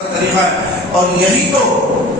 طریقہ ہے، اور یہی تو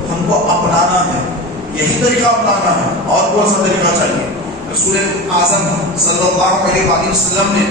ہم کو اپنانا ہے، یہی طریقہ اپنانا ہے، اور کون سا طریقہ چاہیے؟ رسول اعظم صلی اللہ علیہ وآلہ وسلم نے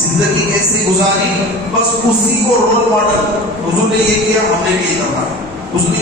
زندگی ایسی گزاری، بس اسی کو رول ماڈل، حضور نے یہ کیا ہم نے بھی یہ کرنا ہے، حضور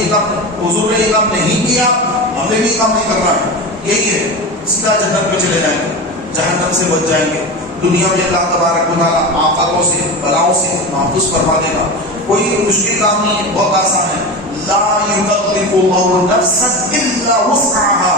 نے یہ کام نہیں کیا ہم نے بھی یہ کام نہیں کرنا ہے، یہی ہے، سیدھا جنت میں چلے جائیں گے، جہنم سے بچ جائیں گے، دنیا میں اللہ تبارک و تعالیٰ آفاتوں سے بلاؤں سے محفوظ فرما دے گا۔ کوئی مشکل کام نہیں ہے، بہت آسان ہے۔ لا یکلف اللہ نفسا الا وسعها،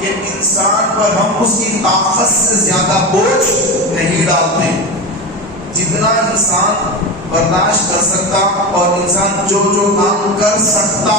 کہ انسان پر ہم اس کی طاقت سے زیادہ بوجھ نہیں ڈالتے، جتنا انسان برداشت کر سکتا اور انسان جو جو کام کر سکتا،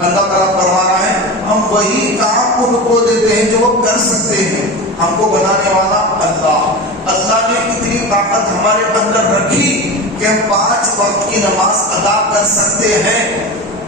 اللہ تعالیٰ فرما رہا ہے ہم وہی کام ان کو دیتے ہیں جو وہ کر سکتے ہیں۔ ہم کو بنانے والا اللہ نے اتنی طاقت ہمارے اندر رکھی کہ ہم 5 وقت کی نماز ادا کر سکتے ہیں،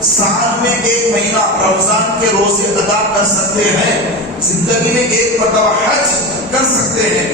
سال میں 1 مہینہ رمضان کے روزے ادا کر سکتے ہیں، زندگی میں 1 مرتبہ حج کر سکتے ہیں۔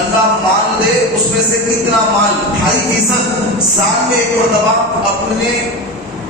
اللہ مال دے، اس میں سے کتنا مال 2.5% سال میں 1 مرتبہ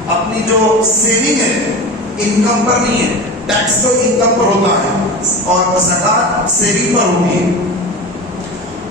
اپنی جو سیونگ ہے انکم پر نہیں ہے، ٹیکس تو انکم پر ہوتا ہے اور زکات سیونگ پر ہوتی ہے،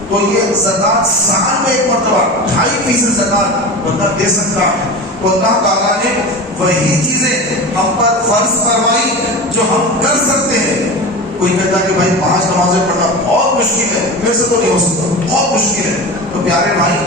تو یہ زکات سال میں 1 مرتبہ 2.5% زکات بندہ دے سکتا ہے۔ تو اللہ تعالیٰ نے وہی چیزیں ہم پر فرض فرمائی جو ہم کر سکتے ہیں۔ کوئی کہتا کہ بھائی 5 نمازیں پڑھنا بہت مشکل ہے، میرے سے تو نہیں ہو سکتا، بہت مشکل ہے، تو پیارے بھائی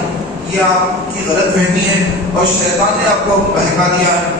یہ آپ کی غلط فہمی ہے اور شیطان نے آپ کو بہکا دیا ہے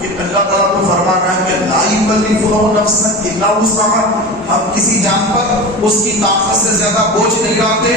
کہ اللہ تعالیٰ کو فرما رہا ہے کہ لا یکلف اللہ نفسا الا وسعها، ہم کسی جان پر اس کی طاقت سے زیادہ بوجھ نہیں ڈالتے،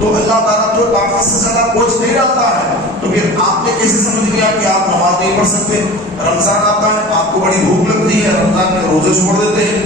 تو اللہ تعالیٰ تو طاقت سے زیادہ بوجھ نہیں ڈالتا ہے، تو پھر آپ نے کیسے سمجھ لیا کہ آپ نماز نہیں پڑھ سکتے؟ رمضان آتا ہے، آپ کو بڑی بھوک لگتی ہے، رمضان میں روزے چھوڑ دیتے ہیں،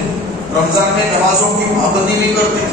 رمضان میں نمازوں کی پابندی نہیں کرتے،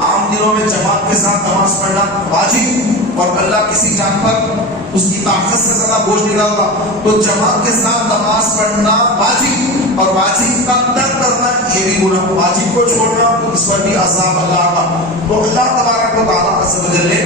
عام دنوں میں جماعت کے ساتھ نماز پڑھنا واجب، اور اللہ کسی جان پر اس کی طاقت سے زیادہ بوجھ نہیں ڈالتا، تو جماعت کے ساتھ نماز پڑھنا واجب، اور واجب کا ترک کرنا یہ بھی گناہ، واجب کو چھوڑنا اس پر بھی عذاب اللہ کا۔ تو اللہ تبارک و تعالیٰ عز و جل نے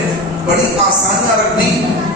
بڑی آسانیاں رکھ دی،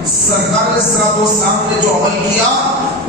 سرکار علیہ الصلوۃ والسلام نے جو عمل کیا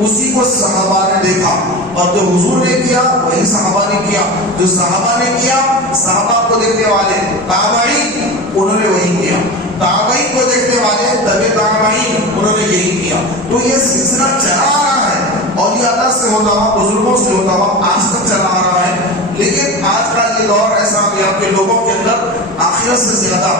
اسی کو صحابہ نے دیکھا، اور جو حضور نے کیا وہی صحابہ نے کیا، جو صحابہ نے کیا صحابہ کو دیکھنے والے تابعین انہوں نے وہی کیا، تابعین کو دیکھنے والے تبع تابعین انہوں نے یہی کیا، تو یہ سلسلہ چلا آ رہا ہے، اولیاء اللہ سے ہوتا ہوا، بزرگوں سے ہوتا ہوا آج تک چلا آ رہا ہے۔ لیکن آج کا یہ دور ایسا کہ آپ کے لوگوں کے اندر آخرت سے زیادہ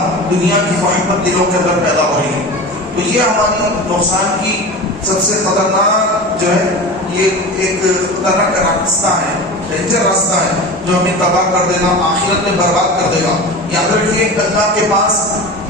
دنیا کی محبت دلوں کے اندر پیدا ہو رہی ہے، تو یہ ہماری نقصان کی سب سے خطرناک جو ہے، یہ ایک خطرناک راستہ ہے، ڈینجر راستہ ہے جو ہمیں تباہ کر دے گا، آخرت میں برباد کر دے گا۔ یاد رکھیے اللہ کے پاس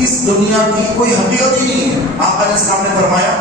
اس دنیا کی کوئی حقیقت ہی نہیں ہے۔ آقا علیہ السلام نے فرمایا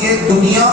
یہ دنیا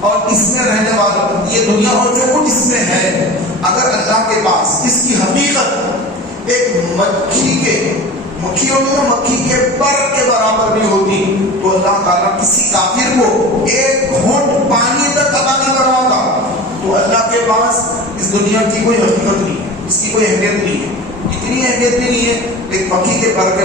اور اس میں رہنے والا، یہ دنیا اور جو کچھ اس میں ہے، اگر اللہ کے پاس اس کی حقیقت ایک مکھی ہوتی نا، مکھی کے پر کے برابر بھی ہوتی، تو اللہ تعالیٰ کسی کافر کو 1 گھونٹ پانی تک عطا نہ کرواتا۔ تو اللہ کے پاس اس دنیا کی کوئی حقیقت نہیں ہے، اس کی کوئی اہمیت نہیں ہے، اتنی اہمیت بھی نہیں ہے ایک مکھی کے پر کے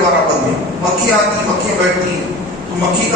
برابر میں۔ مکھی آتی، مکھی بیٹھتی ہے، تو مکھی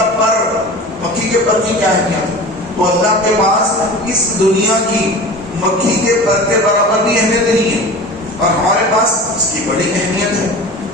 کے پر کی کیا اہمیت ہے؟ تو اللہ کے پاس اس دنیا کی مکھی کے پر کے برابر بھی اہمیت نہیں ہے، اور ہمارے پاس اس کی بڑی اہمیت ہے۔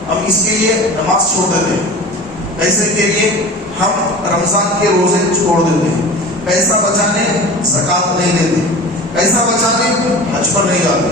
ہم اس کے لیے نماز چھوڑ دیتے ہیں، پیسے کے لیے ہم رمضان کے روزے چھوڑ دیتے ہیں، پیسہ بچانے زکات نہیں دیتے، پیسہ بچانے حج پر نہیں جاتے،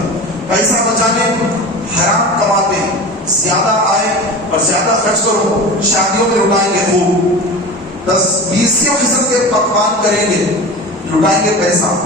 پیسہ بچانے حرام کماتے ہیں، زیادہ آئے اور زیادہ خرچ کرو، شادیوں میں لٹائیں گے، خوب 10-20 قسم کے پکوان کریں گے، لٹائیں گے، پیسہ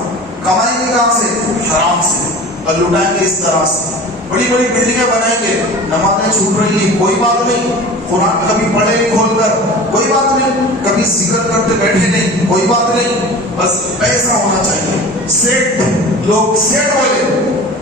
کمائیں گے کہاں سے؟ حرام سے، اور لٹائیں گے اس طرح سے، بڑی بڑی بلڈنگیں بنائیں گے، نمازیں چھوٹ رہی ہیں، کوئی بات نہیں، قرآن کبھی پڑھے کھول کر، کوئی بات نہیں، کبھی ذکر کرتے بیٹھے نہیں، کوئی بات نہیں، بس پیسہ ہونا چاہیے، سیٹ لوگ، سیٹ والے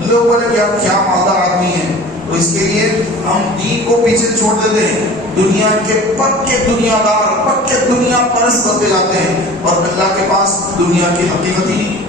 لوگ بولے کیا مالدار آدمی ہے، تو اس کے لیے ہم دین کو پیچھے چھوڑ دیتے ہیں، دنیا کے پکے دنیا دار، پکے دنیا پرست بنتے جاتے ہیں، اور اللہ کے پاس دنیا کی حقیقت ہی نہیں۔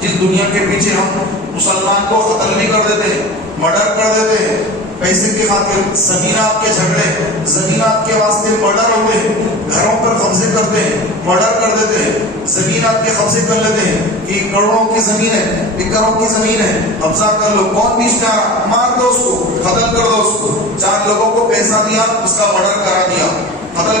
جس دنیا کے پیچھے ہم مسلمان کو قتل بھی کر دیتے ہیں، مرڈر کر دیتے ہیں، پیسے کی خاطر زمینات کے جھگڑے، زمینات کے واسطے مرڈر ہوتے ہیں، گھروں پر قبضے کرتے ہیں، مرڈر کر دیتے ہیں، زمینات کے قبضے کر لیتے ہیں کہ کروڑوں کی زمین ہے، ایکڑوں کی زمین ہے، قبضہ کر لو، کون بیچ میں آ رہا، مار دو اس کو، قتل کر دو اس کو، 4 لوگوں کو پیسہ دیا، اس کا مرڈر کرا دیا، قتل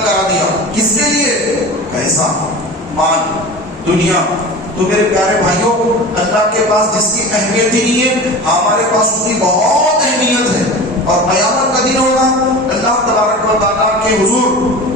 کرا دیا، کس کے لیے؟ پیسہ، مال، دنیا۔ تو میرے پیارے بھائیوں، اللہ کے پاس جس کی اہمیت ہی نہیں ہے، ہمارے پاس اس کی بہت اہمیت ہے، اور قیامت کا دن ہوگا، اللہ تبارک و تعالیٰ کے حضور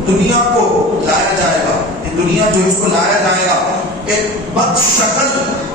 دنیا کو لایا جائے گا، یہ دنیا جو اس کو لایا جائے گا ایک بد شکل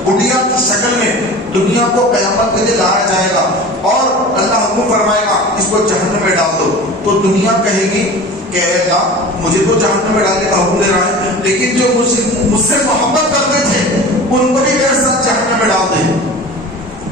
بڑھیا کی شکل میں، دنیا کو قیامت کے دن لایا جائے گا، اور اللہ حکم فرمائے گا اس کو جہنم میں ڈال دو۔ تو دنیا کہے گی کہ اے اللہ مجھے تو جہنم میں ڈالنے کا حکم دے رہا ہے، لیکن جو مجھ سے محبت کرتے تھے ان کو بھی میرے ساتھ جہنم میں ڈال دیں۔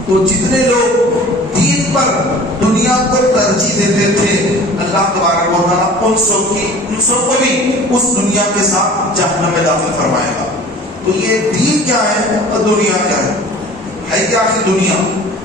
تو جتنے لوگ دین پر دنیا کو ترجیح دیتے تھے، اللہ تبارک و تعالیٰ ان سب کو بھی اس دنیا کے ساتھ جہنم میں داخل فرمائے گا۔ تو یہ دین کیا ہے اور دنیا کیا ہے کیا آخر دنیا؟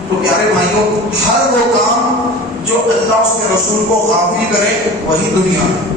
تو پیارے بھائیوں، ہر وہ کام جو اللہ اس کے رسول کو غافل کرے وہی دنیا ہے۔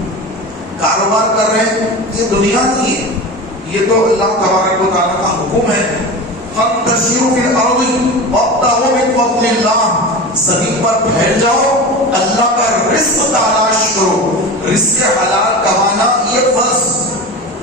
کاروبار کر رہے ہیں یہ دنیا نہیں ہے، یہ تو اللہ تبارک و تعالیٰ کا حکم ہے، فانتشروا فی الارض وابتغوا من فضل اللہ، زمین پر پھیل جاؤ، اللہ کا رزق تلاش کرو۔ رزق حلال کمانا یہ فرض،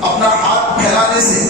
اپنا ہاتھ پھیلانے سے،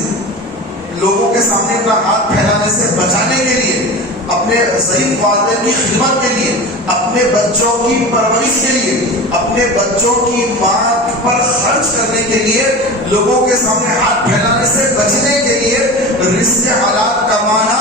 لوگوں کے سامنے اپنا ہاتھ پھیلانے سے بچانے کے لیے، اپنے ضعیف والدین کی خدمت کے لیے، اپنے بچوں کی پرورش کے لیے، اپنے بچوں کی ماں پر خرچ کرنے کے لیے، لوگوں کے سامنے ہاتھ پھیلانے سے بچنے کے لیے رزق حلال کمانا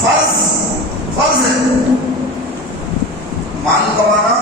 فرض ہے۔ مال کمانا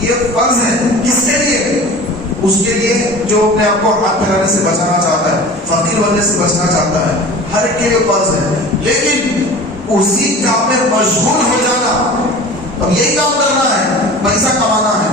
یہ فرض ہے، کس کے لیے؟ اس کے لیے جو اپنے آپ کو ہاتھ پھیلانے سے بچانا چاہتا ہے، فقیر بننے سے بچنا چاہتا ہے، ہر ایک کے لیے فرض ہے۔ لیکن اسی کام میں مشغول ہو جانا، اب یہی کام کرنا ہے، پیسہ کمانا ہے،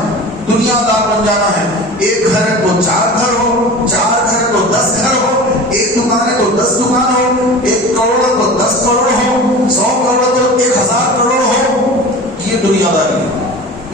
دنیا دار بن جانا ہے، ایک گھر ہے تو 4 گھر ہو، 4 گھر ہے تو 10 گھر ہو، ایک دکان ہے تو 10 دکان ہو، 1 کروڑ ہے تو 10 کروڑ ہو، 100 کروڑ ہے تو 1000 کروڑ ہو، یہ دنیا داری ہے۔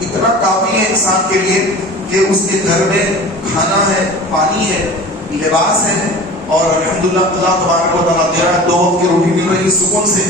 اتنا کافی ہے انسان کے لیے کہ اس کے گھر میں کھانا ہے، پانی ہے، لباس ہے، اور الحمدللہ اللہ تبارک و تعالیٰ دے رہا ہے، 2 وقت کی روٹی مل رہی ہے سکون سے،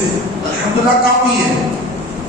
الحمدللہ کافی ہے۔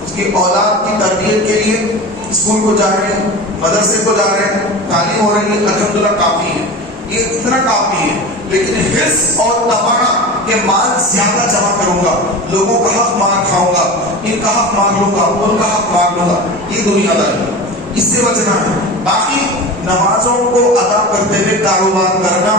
اس کی اولاد کی تربیت کے لیے اسکول کو جا رہے ہیں، مدرسے کو جا رہے ہیں، تعلیم ہو رہی ہے، الحمدللہ کافی ہے، یہ اتنا کافی ہے۔ لیکن حرص اور تمنا کہ مال زیادہ جمع کروں گا، لوگوں کا حق مار کھاؤں گا، ان کا حق مار لوں گا، ان کا حق مار لوں گا، یہ دنیا داری، اس سے بچنا ہے۔ باقی نمازوں کو ادا کرتے ہوئے کاروبار کرنا،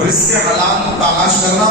رزق حلال تلاش کرنا،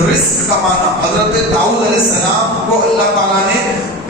رزق کمانا۔ حضرت داؤد علیہ السلام کو اللہ تعالیٰ نے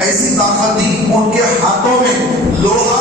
ایسی طاقت دی، ان کے ہاتھوں میں لوہا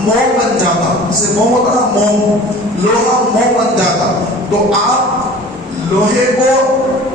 موم بن جاتا، جسے موم ہوتا نا، موم، لوہا موم بن جاتا۔ تو آپ لوہے کو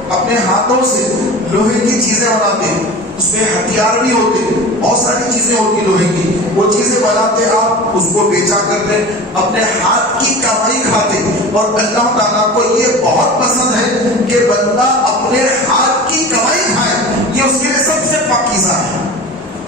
اپنے ہاتھوں سے لوہے کی چیزیں بناتے ہیں، اس میں ہتھیار بھی ہوتے، بہت ساری چیزیں ہوتی لوہے کی، وہ چیزیں بناتے، آپ اس کو بیچا کرتے، اپنے ہاتھ کی کمائی کھاتے۔ اور اللہ تعالیٰ کو یہ بہت پسند ہے کہ بندہ اپنے ہاتھ کی کمائی کھائے، یہ اس کے لیے سب سے پاکیزہ ہے،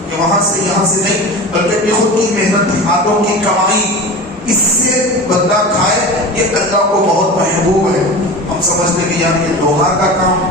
کہ وہاں سے یہاں سے نہیں، بلکہ اپنی خود کی محنت، ہاتھوں کی کمائی، اس سے بندہ کھائے، یہ اللہ کو بہت محبوب ہے۔ ہم سمجھتے کہ یار یہ لوہار کا کام،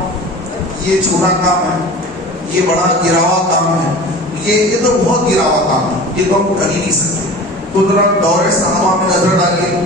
یہ چھوٹا کام ہے، یہ بڑا گراوا کام ہے، یہ تو بہت گراوا کام ہے، یہ تو ہم کر ہی نہیں سکتے۔ تو ذرا دور صحابہ میں نظر ڈالیے،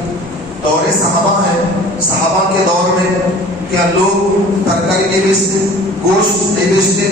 دور صحابہ ہے، صحابہ کے دور میں کیا لوگ ترکاری نہیں بیچتے، گوشت نہیں بیچتے؟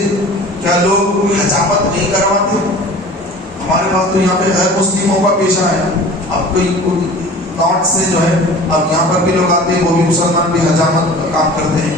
کیا لوگ حجامت نہیں کرواتے؟ ہمارے پاس تو یہاں پہ غیر مسلموں کا پیشہ ہے، اب کوئی نارتھ سے جو ہے اب یہاں پر بھی لوگ آتے ہیں، وہ بھی مسلمان بھی حجامت کا کام کرتے ہیں۔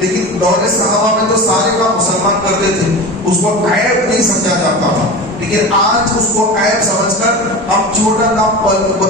لیکن دور صحابہ میں تو سارے کام مسلمان کرتے تھے، اس کو عیب نہیں سمجھا جاتا تھا۔ لیکن آج اس کو عیب سمجھ کر ہم چھوٹا کام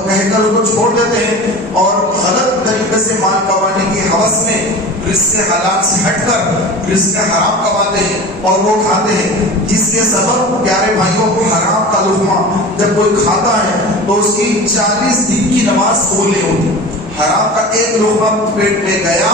کہہ کر اس کو چھوڑ دیتے ہیں، اور غلط طریقے سے مال کمانے کی ہوس میں رزق حلال سے ہٹ کر رزق حرام کماتے ہیں اور وہ کھاتے ہیں، جس کے سبب پیارے بھائیوں کو حرام کا لقمہ جب کوئی کھاتا ہے تو اس کی 40 دن کی نماز قبول نہیں ہوتی۔ حرام کا ایک لقمہ پیٹ میں گیا،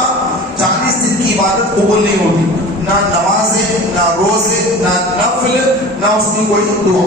40 دن کی عبادت قبول نہیں ہوتی، نہ نمازیں، نہ روزے، نہ نفل، نہ اس کی کوئی دعا.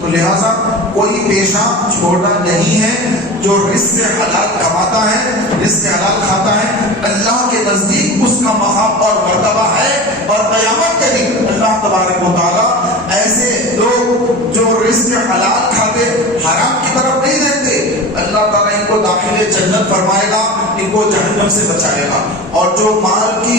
تو لہٰذا کوئی پیشہ چھوڑنا نہیں ہے جو رزق حلال کماتا ہے، رزق حلال کھاتا ہے. اللہ کے نزدیک اس کا مقام اور مرتبہ ہے، اور قیامت کے دن اللہ تبارک و تعالیٰ ایسے لوگ جو رزق حلال کھاتے حرام کی طرف نہیں دیکھتے، اللہ تعالیٰ ان کو داخل جنت فرمائے گا، ان کو جہنم سے بچائے گا. اور جو مال کی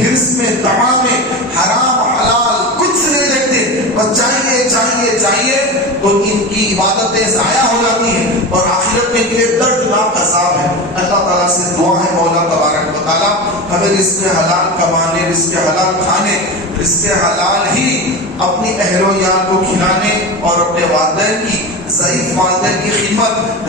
حرص میں تما میں حرام حلال کچھ نہیں دیکھتے، بس چاہیے چاہیے چاہیے، تو ان کی عبادتیں ضائع ہو جاتی ہیں اور آخرت میں ان کے لیے دردناک عذاب ہے. اللہ تعالیٰ سے دعا ہے مولا تبارک و تعالیٰ ہمیں رزق حلال کمانے، رزق حلال کھانے، رزق حلال ہی اپنی اہل و عیال کو کھلانے اور اپنے والدین کی، ضعیف والدین کی خدمت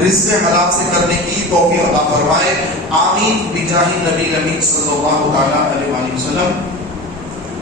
رزق حلال سے کرنے کی توفیق عطا فرمائے. آمین بجاہ نبی نبی صلی اللہ تعالیٰ علیہ وسلم.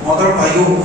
محترم بھائیوں،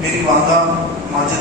میری والدہ ماجدہ